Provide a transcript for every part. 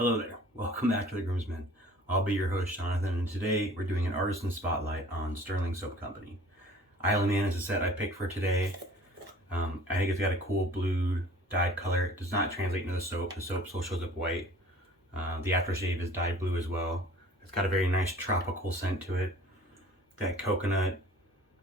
Hello there, welcome back to The Groomsmen. I'll be your host, Jonathan, and today we're doing an Artisan Spotlight on Stirling Soap Company. Isle of Man is the set I picked for today. I think it's got a cool blue dyed color. It does not translate into the soap. The soap still shows up white. The aftershave is dyed blue as well. It's got a very nice tropical scent to it. That coconut,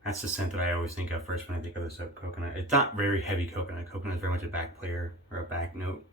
that's the scent that I always think of first when I think of the soap, coconut. It's not very heavy coconut. Coconut is very much a back player or a back note,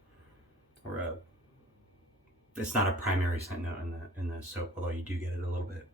or it's not a primary scent note in the soap, although you do get it a little bit.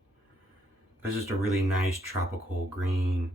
But it's just a really nice tropical green,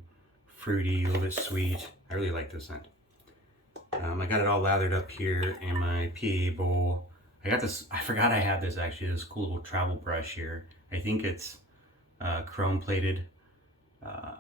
fruity, a little bit sweet. I really like this scent. I got it all lathered up here in my PA bowl. I got this, I forgot I had this actually, this cool little travel brush here. I think it's chrome plated.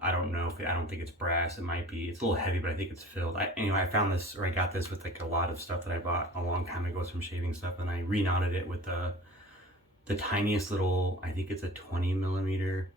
I don't know if I don't think it's brass. It might be. It's a little heavy, but I think it's filled. Anyway, I found this, or I got this with like a lot of stuff that I bought a long time ago, some shaving stuff, and I reknotted it with the tiniest little. I think it's a 20 millimeter.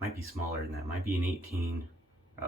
Might be smaller than that. Might be an 18.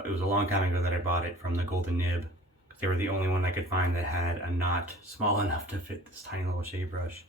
It was a long time ago that I bought it from the Golden Nib because they were the only one I could find that had a knot small enough to fit this tiny little shave brush.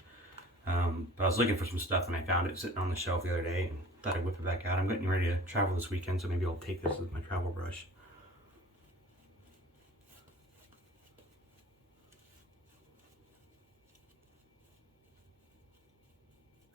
But I was looking for some stuff and I found it sitting on the shelf the other day and thought I'd whip it back out. I'm getting ready to travel this weekend, so maybe I'll take this as my travel brush.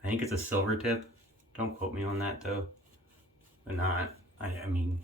I think it's a silver tip. Don't quote me on that though. But not, I mean,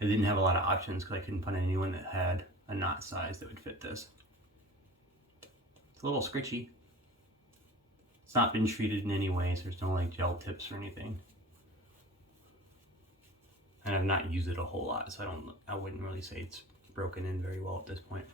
I didn't have a lot of options because I couldn't find anyone that had a knot size that would fit this. It's a little scritchy. It's not been treated in any way, so there's no like gel tips or anything. And I've not used it a whole lot, so I wouldn't really say it's broken in very well at this point.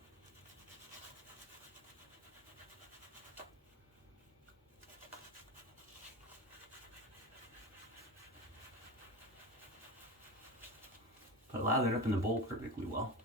But it lathered up in the bowl perfectly well.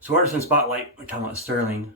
So Artisan Spotlight, we're talking about Stirling.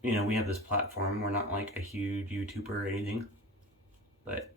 You know, we have this platform. We're not like a huge YouTuber or anything, but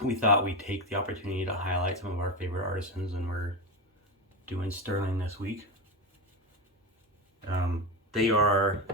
we thought we'd take the opportunity to highlight some of our favorite artisans, and we're doing Stirling this week. They are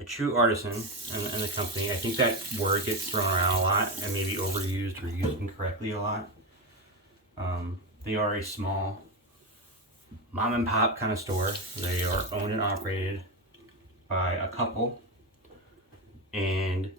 a true artisan in the company. I think that word gets thrown around a lot and maybe overused or used incorrectly a lot. They are a small mom and pop kind of store. They are owned and operated by a couple, and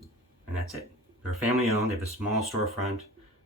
that's it. They're family owned. They have a small storefront.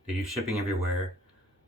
They do shipping everywhere,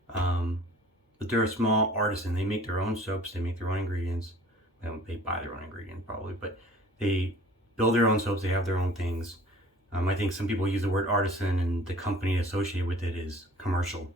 but they're a small artisan. They make their own soaps. They make their own ingredients. They buy their own ingredients probably, but they build their own soaps. They have their own things. I think some people use the word artisan and the company associated with it is commercial.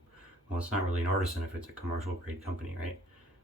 Well, it's not really an artisan if it's a commercial grade company, right?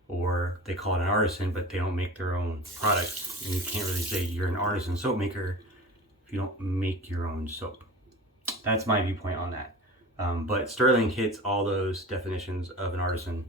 Or they call it an artisan, but they don't make their own product. And you can't really say you're an artisan soap maker if you don't make your own soap. That's my viewpoint on that. But Stirling hits all those definitions of an artisan,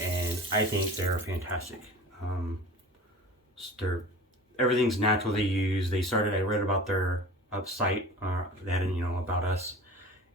and I think they're fantastic. Everything's natural they use. I read about their site, they had about us,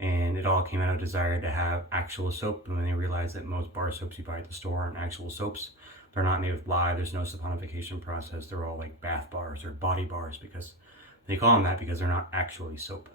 and it all came out of a desire to have actual soap. And when they realized that most bar soaps you buy at the store aren't actual soaps, they're not made with lye, there's no saponification process, they're all like bath bars or body bars, because they call them that because they're not actually soap.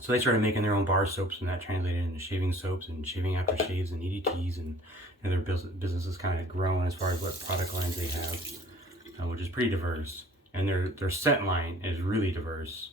So they started making their own bar soaps, and that translated into shaving soaps and shaving aftershaves and EDTs, and their business has kind of grown as far as what product lines they have, which is pretty diverse. And their scent line is really diverse.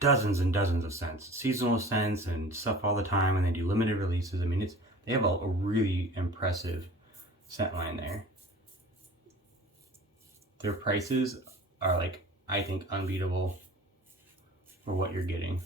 Dozens and dozens of scents, seasonal scents and stuff all the time, and they do limited releases. I mean, they have a really impressive scent line there. Their prices are like, I think, unbeatable for what you're getting.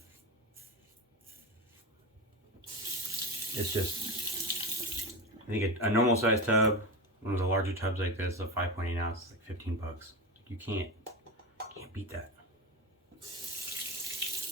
It's just, I think a normal size tub, one of the larger tubs like this, a 5.8 ounce, is like 15 bucks. You can't beat that.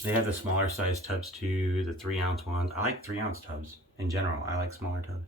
They have the smaller size tubs too, the 3 ounce ones. I like 3 ounce tubs in general. I like smaller tubs.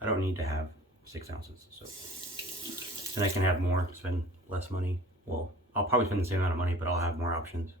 I don't need to have 6 ounces. So, and I can have more, spend less money. Well, I'll probably spend the same amount of money, but I'll have more options.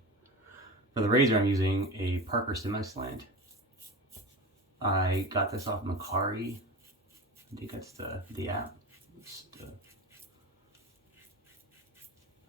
For the razor, I'm using a Parker Semi Slant. I got this off Macari. I think that's the app.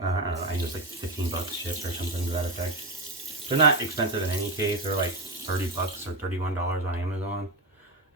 I don't know, I just like 15 bucks shipped or something to that effect. They're not expensive in any case. They're like 30 bucks or $31 on Amazon.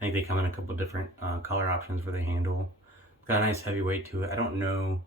I think they come in a couple different color options for the handle. It's got a nice heavy weight to it. I don't know.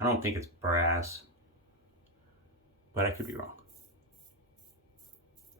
I don't think it's brass, but I could be wrong.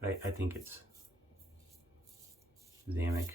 But I think it's Zamic.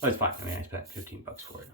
But it's fine. I mean, I spent 15 bucks for it.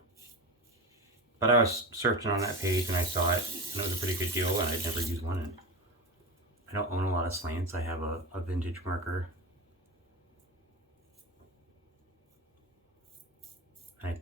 But I was searching on that page and I saw it, and it was a pretty good deal, and I'd never used one. And I don't own a lot of slants. I have a vintage marker. I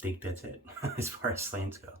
think that's it as far as slants go.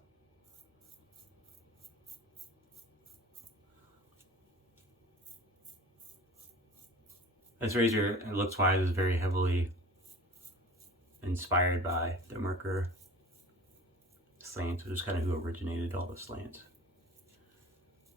This razor, looks-wise, is very heavily inspired by the Merkur slants, which is kind of who originated all the slants.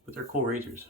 But they're cool razors.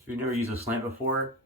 If you've never used a slant before,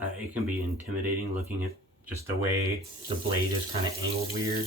it can be intimidating looking at just the way the blade is kind of angled weird.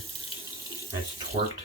And it's torqued,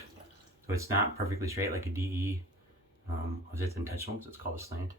so it's not perfectly straight like a DE. It's intentional because it's called a slant.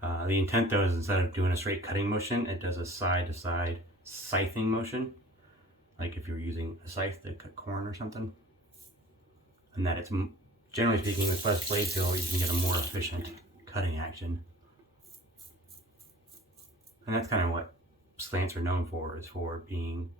The intent though is instead of doing a straight cutting motion, it does a side-to-side scything motion, like if you're using a scythe to cut corn or something. And that it's, generally speaking, with less blade fill, you can get a more efficient cutting action. And that's kind of what slants are known for, is for being,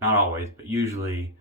not always, but usually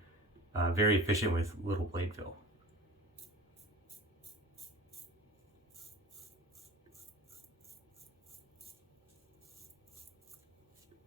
very efficient with little blade fill.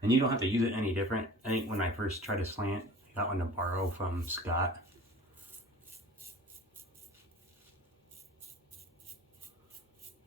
And you don't have to use it any different. I think when I first tried a slant, I got one to borrow from Scott.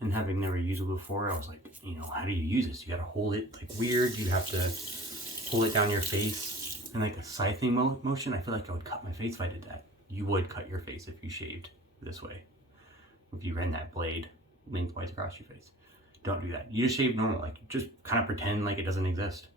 And having never used it before, I was like, you know, how do you use this? You gotta hold it like weird. You have to pull it down your face in like a scything motion. I feel like I would cut my face if I did that. You would cut your face if you shaved this way. If you ran that blade lengthwise across your face. Don't do that. You just shave normal, like just kind of pretend like it doesn't exist.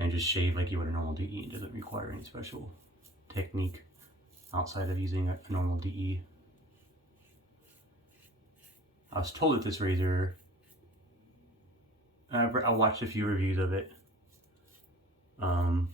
And just shave like you would a normal DE. It doesn't require any special technique outside of using a normal DE. I was told that this razor, I watched a few reviews of it. And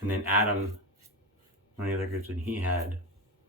then Adam, one of the other groups, and he had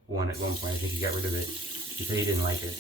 one at one point. I think he got rid of it. He said he didn't like it.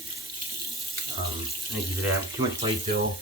I think he said it had too much blade fill,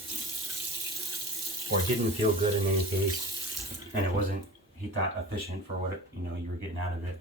or it didn't feel good in any case, and it wasn't, he thought, efficient for what you were getting out of it.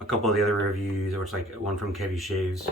A couple of the other reviews, which like one from Kevy Shaves,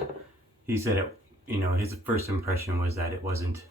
he said it, his first impression was that it wasn't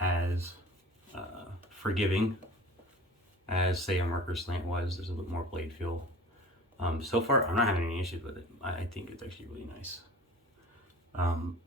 as forgiving as, say, a Merkur slant was. There's a little more blade feel. So far, I'm not having any issues with it. I think it's actually really nice.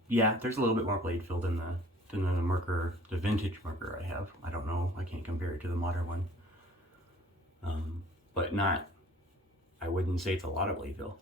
Yeah, there's a little bit more blade feel than the Merkur, the vintage Merkur I have. I don't know. I can't compare it to the modern one. But I wouldn't say it's a lot of blade feel.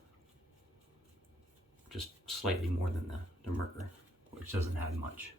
Just slightly more than the Merkur, which doesn't have much.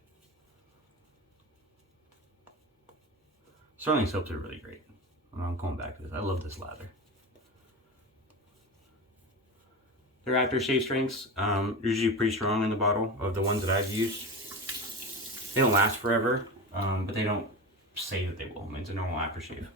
Stirling soaps are really great. I'm going back to this. I love this lather. Their aftershave strengths, usually pretty strong in the bottle of the ones that I've used. They don't last forever, but they don't say that they will. I mean, it's a normal aftershave.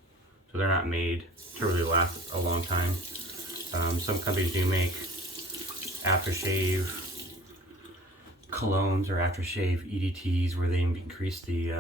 So they're not made to really last a long time. Some companies do make aftershave colognes or aftershave EDTs where they increase the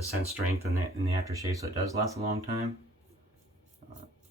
scent strength in the aftershave, so it does last a long time.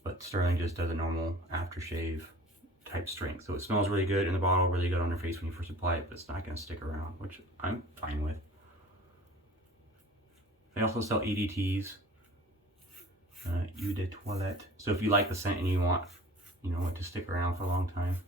But Stirling just does a normal aftershave type strength. So it smells really good in the bottle, really good on your face when you first apply it, but it's not going to stick around, which I'm fine with. They also sell EDTs, Eau de Toilette. So if you like the scent and you want, it to stick around for a long time.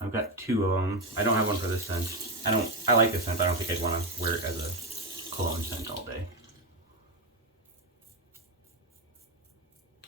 I've got 2 of them. I don't have one for this scent. I like this scent, but I don't think I'd want to wear it as a cologne scent all day.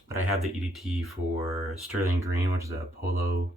But I have the EDT for Stirling Green, which is a Polo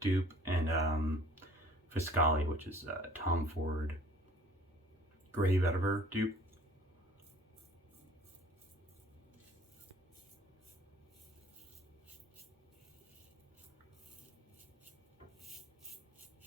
dupe, and Fiscali, which is a Tom Ford Gray Vetiver dupe.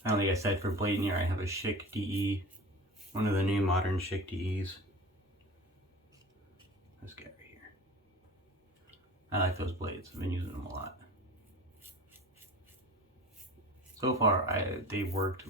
I don't think I said for blade in here, I have a Schick DE, one of the new modern Schick DEs. This guy right here. I like those blades. I've been using them a lot. So far, they worked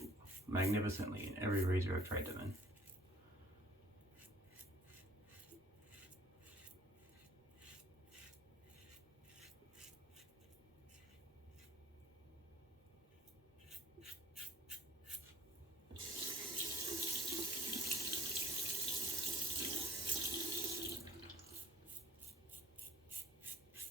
magnificently in every razor I've tried them in.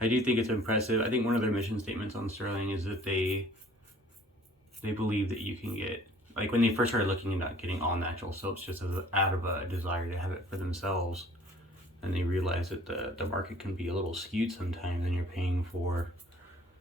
I do think it's impressive. I think one of their mission statements on Stirling is that they believe that you can get, like when they first started looking into getting all natural soaps just out of a desire to have it for themselves, and they realized that the market can be a little skewed sometimes, and you're paying for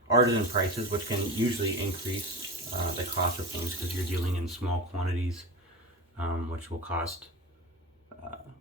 artisan prices, which can usually increase the cost of things because you're dealing in small quantities, which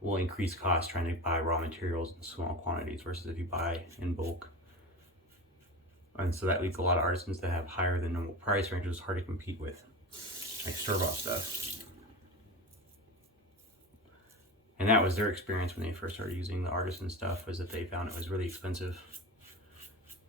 will increase cost trying to buy raw materials in small quantities versus if you buy in bulk. And so that leads a lot of artisans that have higher than normal price ranges hard to compete with, like store-bought stuff. And that was their experience when they first started using the artisan stuff, was that they found it was really expensive.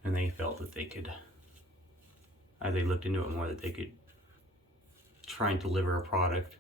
And they felt that they could, as they looked into it more, that they could try and deliver a product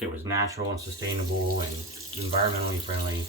that was natural and sustainable and environmentally friendly,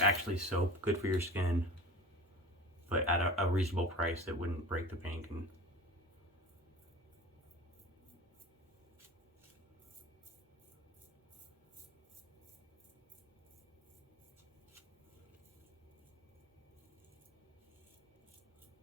actually soap, good for your skin, but at a reasonable price that wouldn't break the bank. And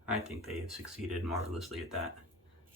I think they have succeeded marvelously at that.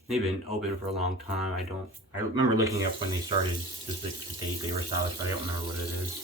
They've been open for a long time. I remember looking up when they started, just the date they were established, but I don't remember what it is.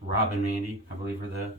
Rob and Mandy, I believe, are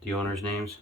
the owners' names.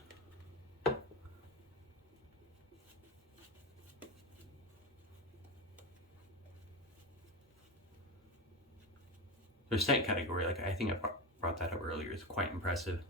Their scent category, like I think I brought that up earlier, is quite impressive.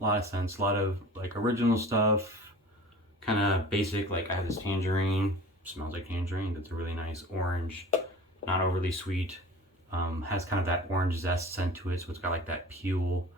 A lot of scents, a lot of like original stuff, kind of basic. Like I have this tangerine, smells like tangerine. That's a really nice orange, not overly sweet. Has kind of that orange zest scent to it, so it's got like that peel,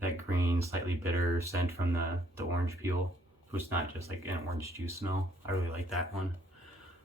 that green, slightly bitter scent from the orange peel. So it's not just like an orange juice smell. I really like that one.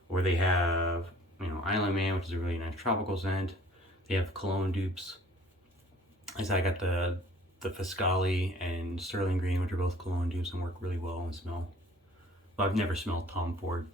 Or they have, Island Man, which is a really nice tropical scent. They have cologne dupes. I said I got the Fiscali and Stirling Green, which are both cologne dupes and work really well and smell. But I've never smelled Tom Ford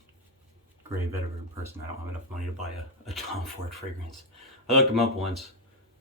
Grey Vetiver in person. I don't have enough money to buy a Tom Ford fragrance. I looked them up once.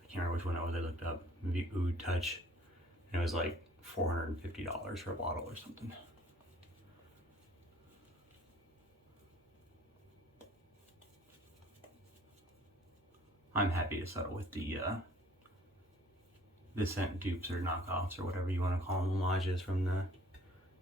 I can't remember which one it was I looked up. Maybe Oud Touch. And it was like $450 for a bottle or something. I'm happy to settle with the scent dupes or knockoffs or whatever you want to call them, homages from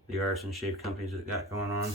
the artisan shave companies that got going on.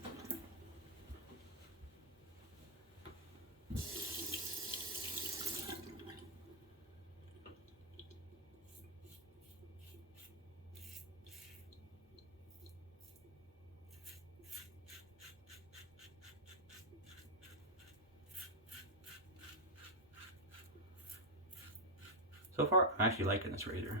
So far, I'm actually liking this razor.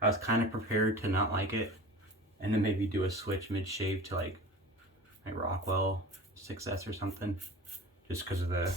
I was kind of prepared to not like it, and then maybe do a switch mid-shave to like Rockwell 6S or something, just because of the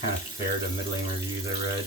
kind of fair to middling reviews I read.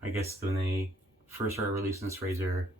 I guess when they first started releasing this razor,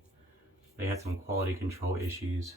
they had some quality control issues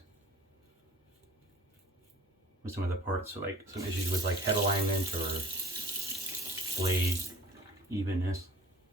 with some of the parts, so like some issues with like head alignment or blade evenness.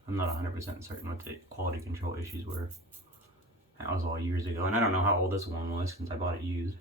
I'm not 100% certain what the quality control issues were. That was all years ago, and I don't know how old this one was since I bought it used.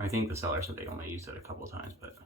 I think the seller said they only used it a couple of times, but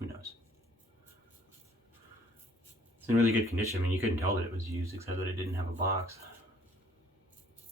who knows. It's in really good condition. I mean, you couldn't tell that it was used except that it didn't have a box.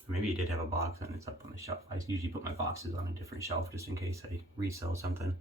Or maybe it did have a box and it's up on the shelf. I usually put my boxes on a different shelf just in case I resell something.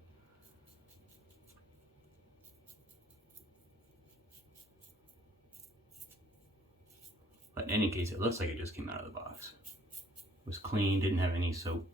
But in any case, it looks like it just came out of the box. It was clean, didn't have any soap,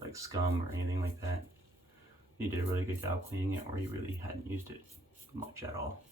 like scum or anything like that. You did a really good job cleaning it, or you really hadn't used it much at all.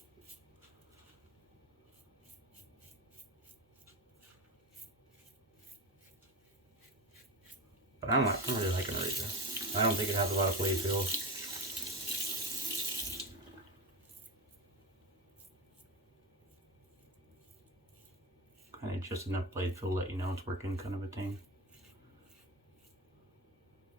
But I don't really like an eraser. I don't think it has a lot of blade fill. Kind of just enough blade fill to let you know it's working, kind of a thing.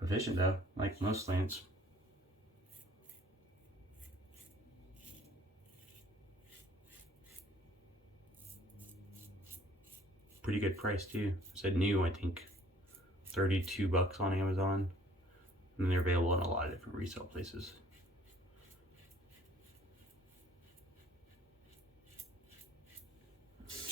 Efficient though, like most slants. Pretty good price too. I said new, I think $32 on Amazon, and they're available in a lot of different resale places.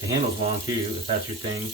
The handle's long too, if that's your thing.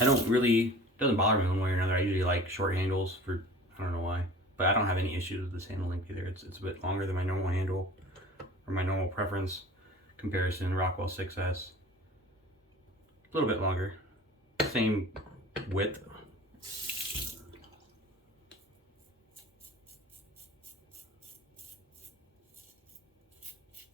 I don't really, it doesn't bother me one way or another. I usually like short handles for, I don't know why, but I don't have any issues with this handle length either. It's a bit longer than my normal handle, or my normal preference comparison, Rockwell 6S. A little bit longer, same width.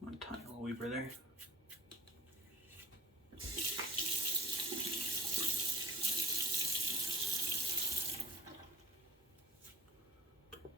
One tiny little weaver there.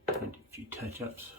And a few touch-ups.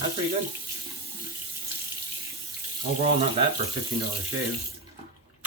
That's pretty good. Overall, not bad for a $15 shave.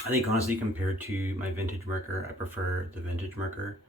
I think honestly, compared to my vintage marker, I prefer the vintage marker.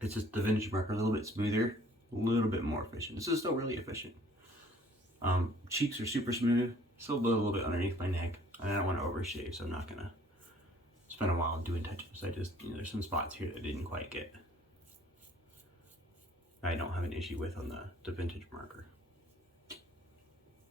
It's just the vintage marker a little bit smoother, a little bit more efficient. This is still really efficient. Cheeks are super smooth, still a little bit underneath my neck. I don't want to overshave, so I'm not gonna spend a while doing touch-ups. I just, there's some spots here that I didn't quite get. I don't have an issue with on the vintage marker.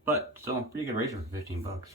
but still a pretty good razor for 15 bucks.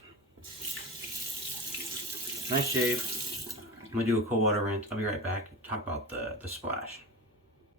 Nice shave. I'm gonna do a cold water rinse. I'll be right back. Talk about the splash.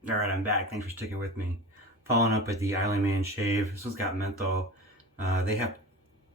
All right, I'm back. Thanks for sticking with me. Following up with the Island Man shave. This one's got menthol. They have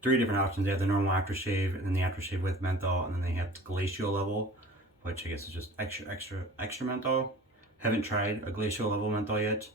3 different options. They have the normal aftershave, and then the aftershave with menthol, and then they have the glacial level, which I guess is just extra menthol. Haven't tried a glacial level menthol yet.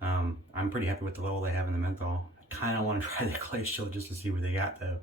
I'm pretty happy with the level they have in the menthol. I kind of want to try the glacial just to see what they got though.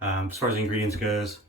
As far as the ingredients goes,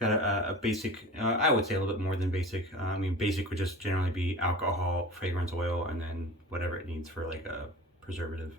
got a basic, I would say a little bit more than basic. I mean, basic would just generally be alcohol, fragrance oil, and then whatever it needs for like a preservative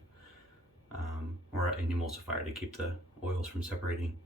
or an emulsifier to keep the oils from separating.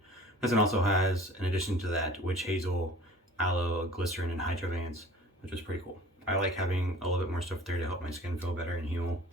This one also has, in addition to that, witch hazel, aloe, glycerin, and hydrovance, which is pretty cool. I like having a little bit more stuff there to help my skin feel better and heal.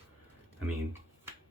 I mean,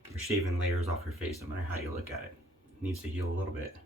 you're shaving layers off your face no matter how you look at it. It needs to heal a little bit.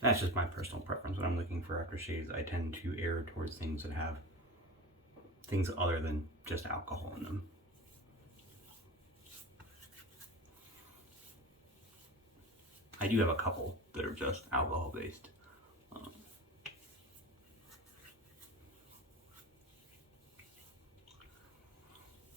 That's just my personal preference. When I'm looking for aftershaves, I tend to err towards things that have things other than just alcohol in them. I do have a couple that are just alcohol based.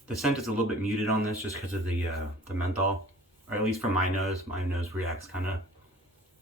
The scent is a little bit muted on this just because of the menthol, or at least for my nose. My nose reacts kind of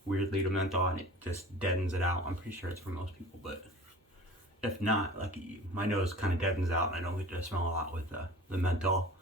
weirdly to menthol and it just deadens it out. I'm pretty sure it's for most people, but if not, lucky you. My nose kind of deadens out and I don't get to smell a lot with the menthol.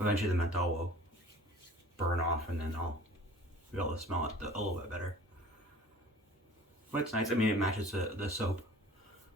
Eventually the menthol will burn off and then I'll be able to smell it a little bit better. But it's nice. I mean, it matches the soap.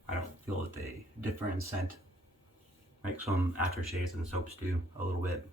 I don't feel that they differ in scent like some aftershaves and soaps do a little bit.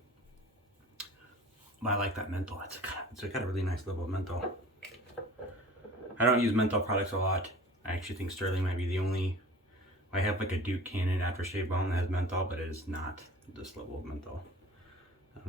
But I like that menthol. It's got a really nice level of menthol. I don't use menthol products a lot. I actually think Stirling might be the only. I have like a Duke Cannon aftershave balm that has menthol, but it is not this level of menthol.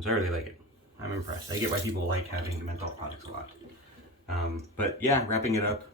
So I really like it. I'm impressed. I get why people like having menthol products a lot. But yeah, wrapping it up.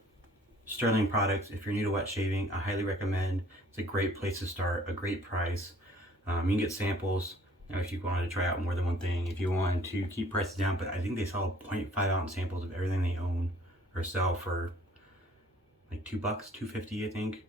Stirling products, if you're new to wet shaving, I highly recommend. It's a great place to start, a great price. You can get samples, you know, if you wanted to try out more than one thing, if you wanted to keep prices down, but I think they sell 0.5 ounce samples of everything they own or sell for like $2, $2.50 I think,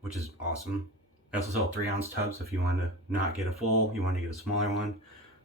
which is awesome. They also sell 3 ounce tubs if you want to not get a full, you want to get a smaller one.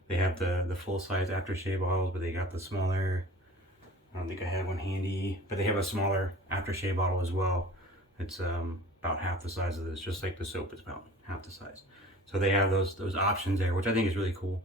They have the full size aftershave bottles, but they got the smaller. I don't think I have one handy, but they have a smaller aftershave bottle as well. It's about half the size of this, just like the soap is about half the size. So they have those options there, which I think is really cool.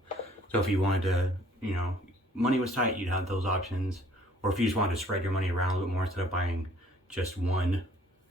So if you wanted to, you know, money was tight, you'd have those options. Or if you just wanted to spread your money around a little bit more, instead of buying just one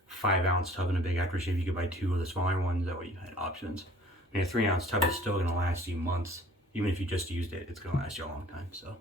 5 ounce tub and a big aftershave, you could buy 2 of the smaller ones. That way you had options. I mean, a 3 ounce tub is still gonna last you months. Even if you just used it, it's gonna last you a long time. So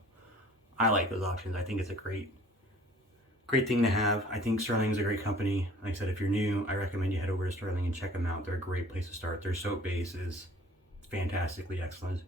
I like those options. I think it's a great thing to have. I think Stirling is a great company. Like I said, if you're new, I recommend you head over to Stirling and check them out. They're a great place to start. Their soap base is fantastically excellent.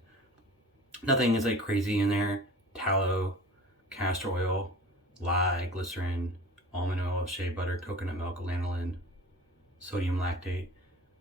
Nothing is like crazy in there. Tallow, castor oil, lye, glycerin, almond oil, shea butter, coconut milk, lanolin, sodium lactate.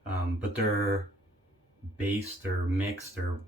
But their base, their mix, their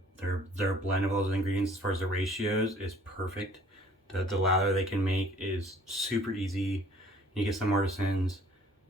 blend of all those ingredients as far as the ratios is perfect. The lather they can make is super easy. You get some artisans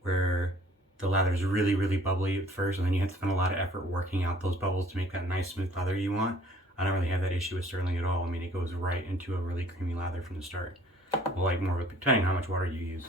where the lather is really, really bubbly at first, and then you have to spend a lot of effort working out those bubbles to make that nice smooth lather you want. I don't really have that issue with Stirling at all. I mean, it goes right into a really creamy lather from the start. Well, like more of a, depending on how much water you use.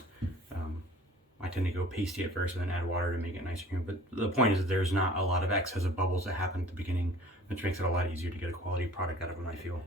I tend to go pasty at first and then add water to make it nice and creamy. But the point is that there's not a lot of excess of bubbles that happen at the beginning, which makes it a lot easier to get a quality product out of them, I feel.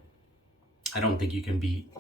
I don't think you can beat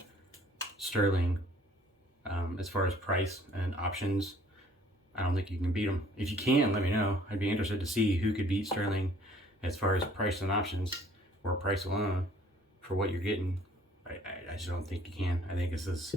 Stirling as far as price and options. I don't think you can beat them. If you can, let me know. I'd be interested to see who could beat Stirling as far as price and options, or price alone for what you're getting. I just don't think you can. I think this is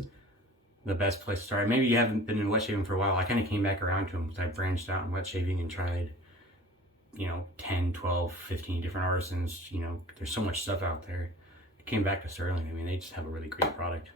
the best place to start. Maybe you haven't been in wet shaving for a while. I kind of came back around to them because I branched out in wet shaving and tried, 10, 12, 15 different artisans. There's so much stuff out there. I came back to Stirling. I mean, they just have a really great product.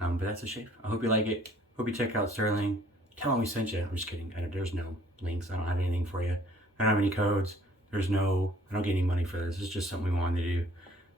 But that's a shave. I hope you like it. Hope you check out Stirling. Tell them we sent you. I'm just kidding. There's no links. I don't have anything for you. I don't have any codes. I don't get any money for this. It's just something we wanted to do.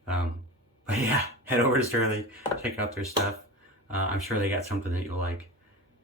But yeah, head over to Stirling, check out their stuff. I'm sure they got something that you'll like.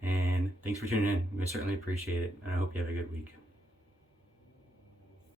And thanks for tuning in. We certainly appreciate it. And I hope you have a good week.